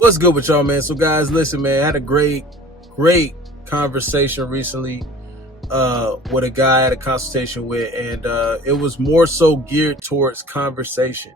What's good with y'all, man? So, guys, listen, man, I had a great conversation recently with a guy I had a consultation with, and it was more so geared towards conversation.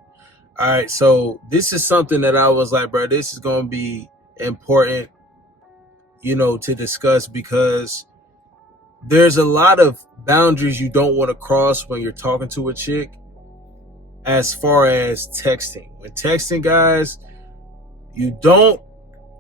All right, so this is something that I was like, bro, this is going to be important, to discuss because there's a lot of boundaries you don't want to cross when you're talking to a chick as far as texting. When texting, guys, you don't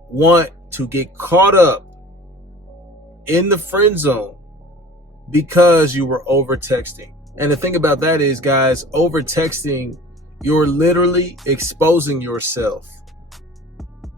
want to get caught up in the friend zone because you were over texting. And the thing about that is, guys, over texting, you're literally exposing yourself.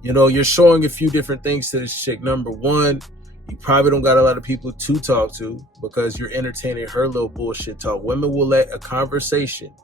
You're showing a few different things to this chick. Number one, you probably don't got a lot of people to talk to because you're entertaining her little bullshit talk. Women will let a conversation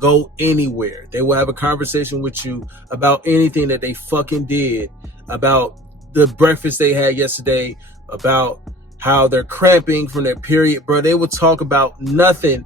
go anywhere. They will have a conversation with you about anything that they fucking did, about the breakfast they had yesterday, about how they're cramping from their period, bro. They will talk about nothing,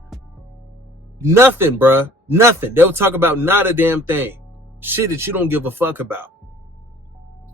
bro. Nothing. They will talk about not a damn thing. Shit that you don't give a fuck about.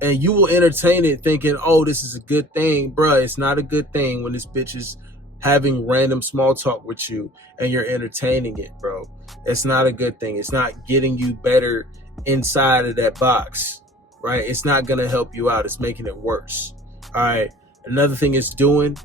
And you will entertain it thinking, oh, this is a good thing. Bro, it's not a good thing when this bitch is having random small talk with you and you're entertaining it, bro. It's not a good thing. It's not getting you better inside of that box, right? It's not going to help you out. It's making it worse. All right. Another thing it's doing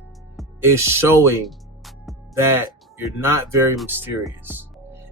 is showing that you're not very mysterious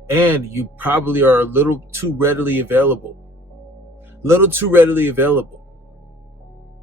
and you probably are a little too readily available.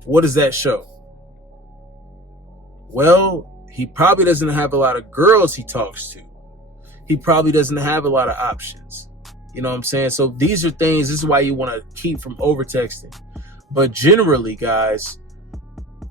What does that show? Well, he probably doesn't have a lot of girls he talks to. He probably doesn't have a lot of options. You know what I'm saying? So these are things, this is why you want to keep from over texting. But generally, guys,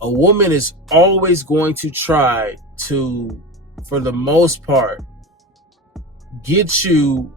a woman is always going to try to, for the most part, get you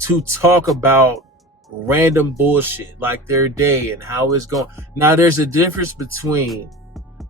to talk about random bullshit like their day and how it's going. Now, there's a difference between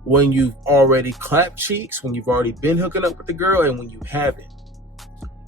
when you've already clapped cheeks, when you've already been hooking up with the girl, and when you haven't.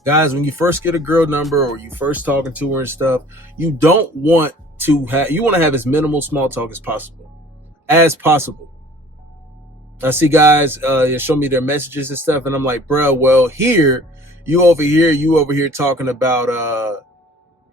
Guys, when you first get a girl number or you first talking to her and stuff, you don't want to have, you want to have as minimal small talk as possible. I see guys show me their messages and stuff, and I'm like, bro, well, you over here talking about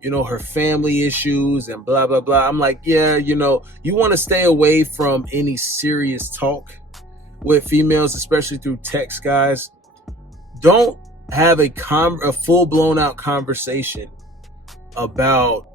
her family issues and blah blah blah. I'm like, yeah, you want to stay away from any serious talk with females, especially through text, guys. Don't have a full blown out conversation about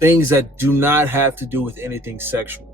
things that do not have to do with anything sexual.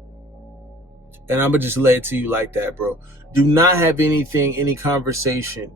And I'm gonna just lay it to you like that, bro. Do not have any conversation.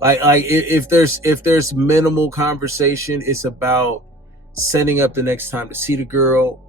Like if there's minimal conversation, it's about setting up the next time to see the girl,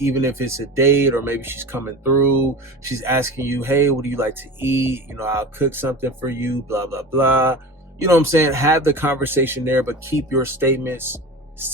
even if it's a date or maybe she's coming through, she's asking you, hey, what do you like to eat? I'll cook something for you, blah, blah, blah. You know what I'm saying? Have the conversation there, but keep your statements,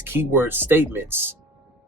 keyword statements.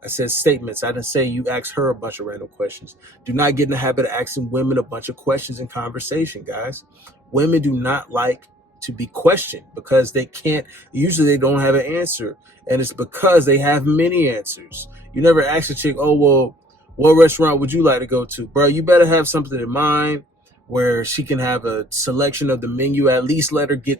I said statements. I didn't say you ask her a bunch of random questions. Do not get in the habit of asking women a bunch of questions in conversation, guys. Women do not like to be questioned because they don't have an answer, and it's because they have many answers. You never ask a chick, oh, well, what restaurant would you like to go to? Bro, you better have something in mind where she can have a selection of the menu. At least let her get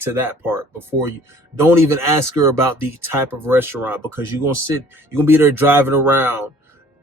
to that part before you don't even ask her about the type of restaurant, because you're gonna be there driving around.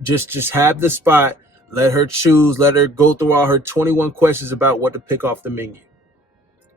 Just have the spot, let her choose, let her go through all her 21 questions about what to pick off the menu,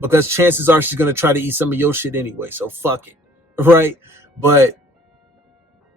because chances are she's going to try to eat some of your shit anyway. So fuck it. Right. But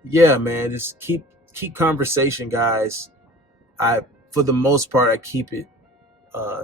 yeah, man, just keep conversation, guys. For the most part, I keep it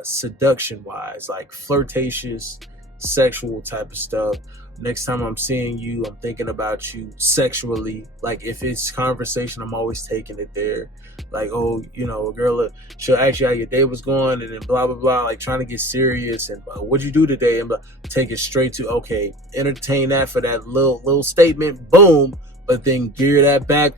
seduction wise, like flirtatious, sexual type of stuff. Next time I'm seeing you, I'm thinking about you sexually. Like if it's conversation, I'm always taking it there. Like, oh, a girl, she'll ask you how your day was going, and then blah, blah, blah, like trying to get serious. And what'd you do today? And take it straight to, okay, entertain that for that little statement, boom. But then gear that back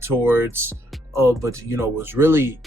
towards, oh, but I was really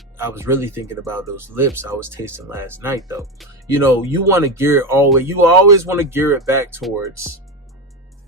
thinking about those lips I was tasting last night, though. You want to gear it always. You always want to gear it back towards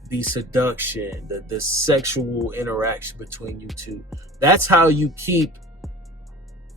the seduction, the sexual interaction between you two. That's how you keep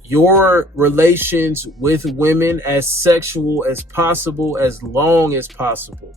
your relations with women as sexual as possible, as long as possible,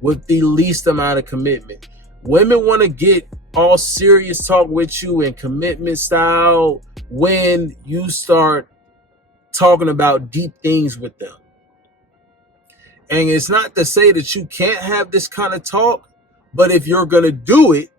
with the least amount of commitment. Women want to get all serious talk with you and commitment style when you start talking about deep things with them. And it's not to say that you can't have this kind of talk, but if you're going to do it,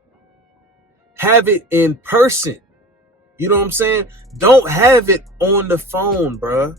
have it in person. You know what I'm saying? Don't have it on the phone, bruh.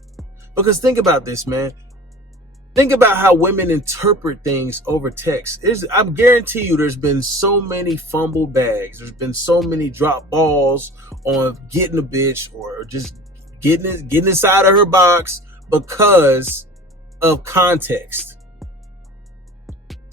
Because think about this, man. Think about how women interpret things over text. I guarantee you there's been so many fumble bags. There's been so many drop balls on getting a bitch or just getting inside of her box because of context.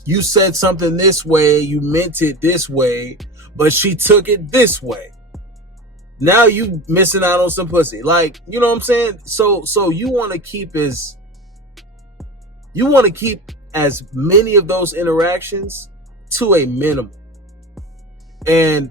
You said something this way, you meant it this way, but she took it this way. Now you missing out on some pussy. Like, you know what I'm saying? So you want to keep as many of those interactions to a minimum. And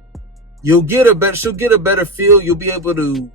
she'll get a better feel. You'll be able to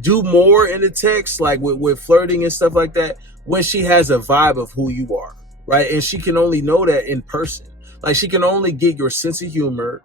do more in the text, like with flirting and stuff like that, when she has a vibe of who you are, right? And she can only know that in person. Like, she can only get your sense of humor,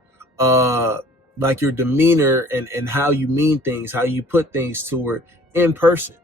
like your demeanor and how you mean things, how you put things to her in person,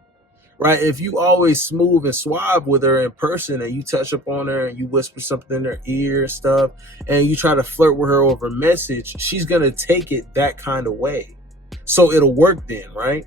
right? If you always smooth and suave with her in person and you touch up on her and you whisper something in her ear and stuff, and you try to flirt with her over message, she's going to take it that kind of way. So it'll work then, right?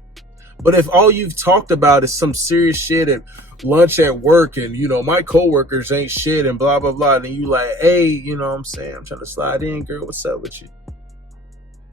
But if all you've talked about is some serious shit at lunch at work and, you know, my coworkers ain't shit and blah, blah, blah, and you like, hey, you know what I'm saying? I'm trying to slide in, girl. What's up with you?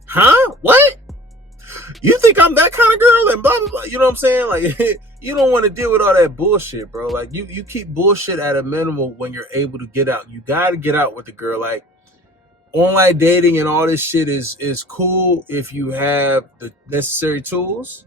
Huh? What? You think I'm that kind of girl and blah, blah, blah. You know what I'm saying? Like, you don't want to deal with all that bullshit, bro. Like, you keep bullshit at a minimum when you're able to get out. You got to get out with the girl. Like, online dating and all this shit is cool if you have the necessary tools.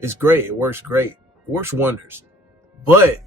It's great. It works great. It works wonders. But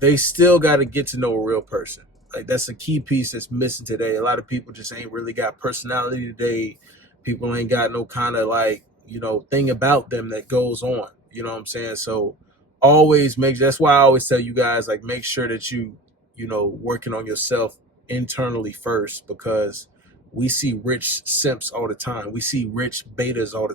they still got to get to know a real person. Like, that's a key piece that's missing today. A lot of people just ain't really got personality today. People ain't got no kind of, like, you know, thing about them that goes on. You know what I'm saying? So that's why I always tell you guys, like, make sure that you know, working on yourself internally first, because we see rich simps all the time. We see rich betas all the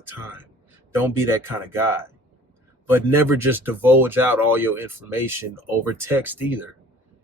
time. Don't be that kind of guy. But never just divulge out all your information over text either.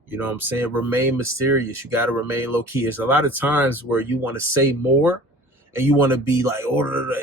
You know what I'm saying? Remain mysterious. You got to remain low key. There's a lot of times where you want to say more and you want to be like, oh,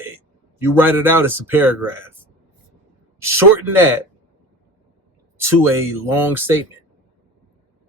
you write it out as a paragraph. Shorten that to a long statement,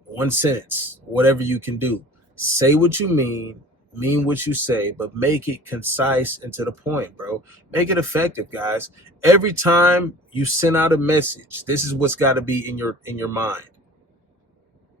one sentence, whatever you can do. Say what you mean what you say, but make it concise and to the point, bro. Make it effective, guys. Every time you send out a message, this is what's got to be in your mind.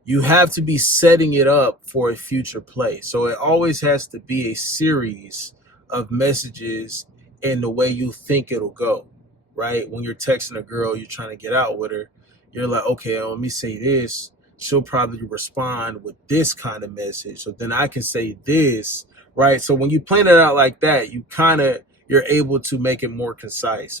You have to be setting it up for a future play. So it always has to be a series of messages in the way you think it'll go, right? When you're texting a girl, you're trying to get out with her, you're like, okay, let me say this. She'll probably respond with this kind of message. So then I can say this, right? So when you plan it out like that, you're able to make it more concise,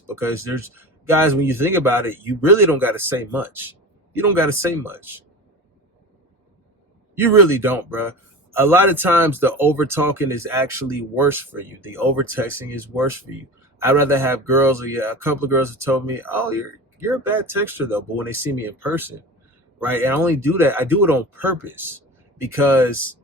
because there's guys, when you think about it, you really don't got to say much. You don't got to say much. You really don't, bro. A lot of times the over talking is actually worse for you. The over texting is worse for you. I'd rather have girls, or a couple of girls have told me, oh, you're a bad texter though, but when they see me in person, right? And I only do that. I do it on purpose, because,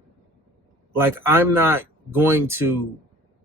like, I'm not going to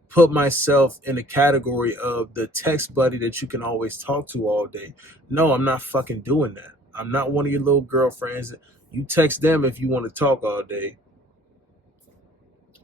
put myself in the category of the text buddy that you can always talk to all day. No, I'm not fucking doing that. I'm not one of your little girlfriends. You text them if you want to talk all day.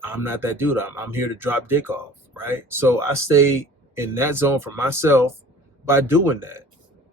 I'm not that dude. I'm here to drop dick off, right? So I stay in that zone for myself by doing that.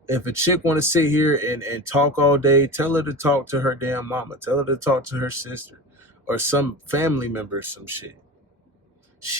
If a chick want to sit here and talk all day, tell her to talk to her damn mama. Tell her to talk to her sister or some family member or some shit.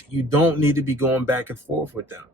You don't need to be going back and forth with them.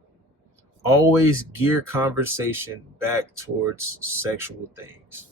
Always gear conversation back towards sexual things.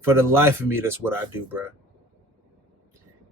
For the life of me, that's what I do, bro.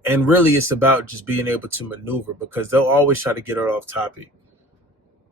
And really, it's about just being able to maneuver, because they'll always try to get her off topic.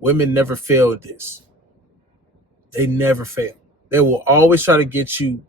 Women never fail at this. They never fail. They will always try to get you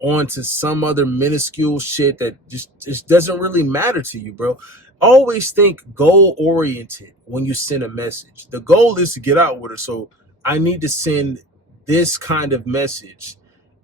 onto some other minuscule shit that just doesn't really matter to you, bro. Always think goal oriented when you send a message. The goal is to get out with her. So I need to send this kind of message.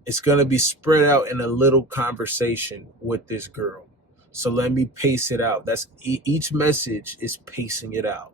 It's going to be spread out in a little conversation with this girl. So let me pace it out. That's each message is pacing it out.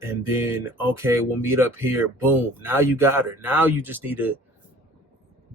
And then, okay, we'll meet up here. Boom. Now you got her. Now you just need to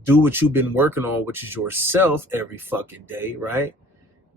do what you've been working on, which is yourself every fucking day, right?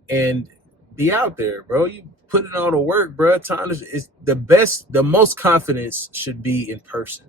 And be out there, bro. You put in all the work, bro. Time is the most confidence should be in person.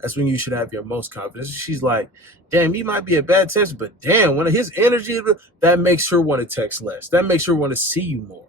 That's when you should have your most confidence. She's like, damn, he might be a bad texter, but damn, when his energy, that makes her want to text less. That makes her want to see you more.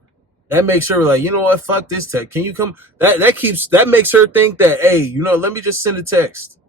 That makes her like, you know what, fuck this text. Can you come? That makes her think that, hey, let me just send a text.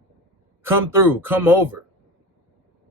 Come through, come over.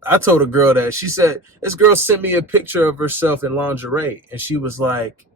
I told a girl that. She said, this girl sent me a picture of herself in lingerie. And she was like,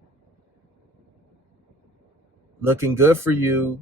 looking good for you.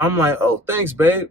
I'm like, oh, thanks, babe.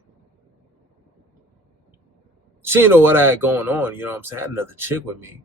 She didn't know what I had going on. You know what I'm saying? I had another chick with me.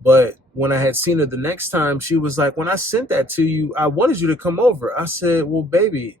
But when I had seen her the next time, she was like, when I sent that to you, I wanted you to come over. I said, well, baby,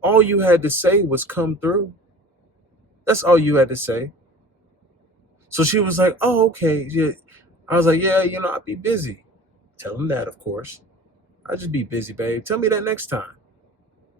all you had to say was come through. That's all you had to say. So she was like, oh, okay. Yeah. I was like, yeah, I'd be busy. Tell him that, of course. I'll just be busy, babe. Tell me that next time.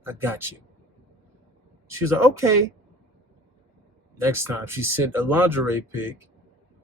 I got you. She was like, okay. Next time, she sent a lingerie pic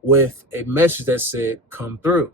with a message that said, come through.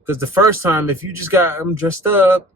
Because the first time, if you just got them dressed up,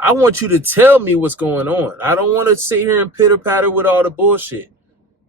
I want you to tell me what's going on. I don't want to sit here and pitter-patter with all the bullshit.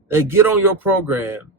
They get on your program,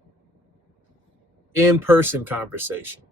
in-person conversation.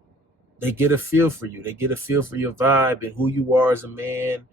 They get a feel for you. They get a feel for your vibe and who you are as a man.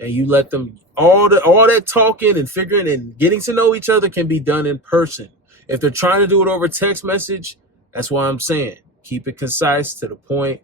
And you let them, all that talking and figuring and getting to know each other can be done in person. If they're trying to do it over text message, that's why I'm saying, keep it concise, to the point.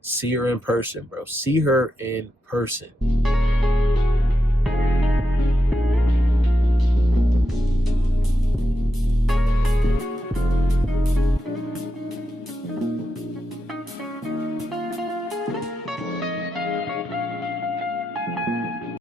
See her in person, bro. See her in person.